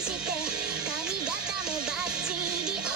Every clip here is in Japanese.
して髪型もバッチリ OK。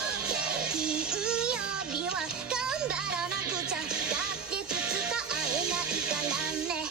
金曜日は頑張らなくちゃ、だって2日会えないからね。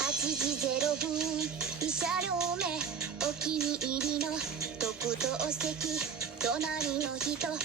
8時0分2車両目、お気に入りの特等席、隣の人眠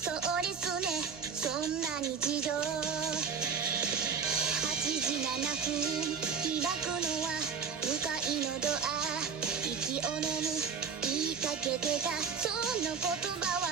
そうですね、そんな日常。8時7分開くのは向かいのドア、息を飲む言いかけてたその言葉は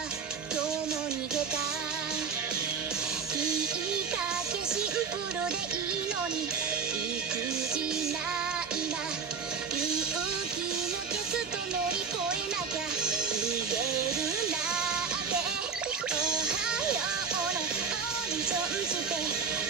今日も逃げた。きっかけシンプルでいいのに育児ないな、勇気のテスト乗り越えなきゃ逃げるなんて。おはようのオーディションして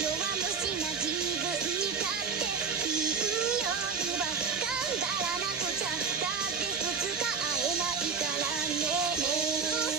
弱虫な自分に勝って、金曜日は頑張らなくちゃ、だって2日会えないからね。眠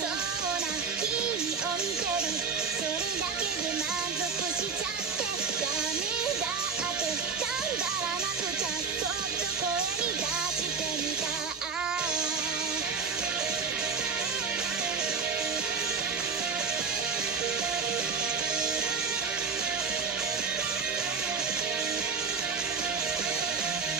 そうな君を見てる、それだけで満足しちゃって、ダメだって頑張らなくちゃ、そっと声に出してみた。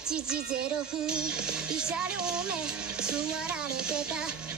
8時0分1車両目座られてた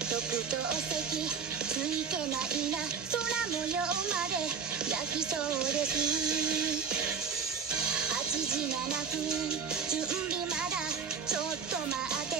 特等席、ついてないな空模様まで焼きそうです。8時7分準備まだちょっと待って、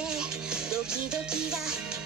ドキドキが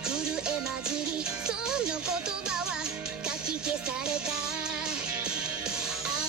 震え混じり、その言葉はかき消された。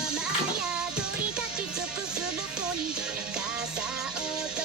雨宿り立ち尽くす僕に傘をど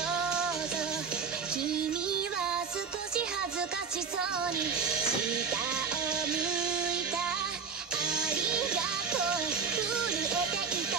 うぞ、君は少し恥ずかしそうに下を向いた。ありがとう震えていた、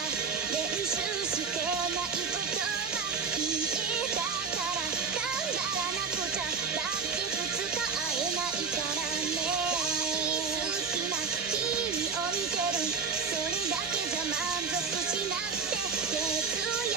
練習してない言葉言えたから頑張らなくちゃ、だって2日会えないからね。大好きな君を見てる、それだけじゃ満足しなくて、月曜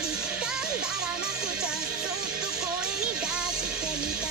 日頑張らなくちゃ、そっと声に出してみた。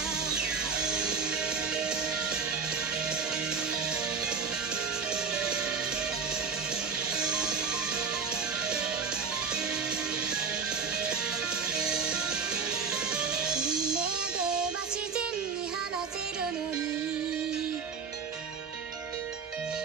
夢では自然に話せるのに、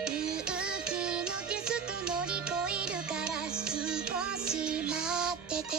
勇気のテスト乗り越えるから少し待ってて。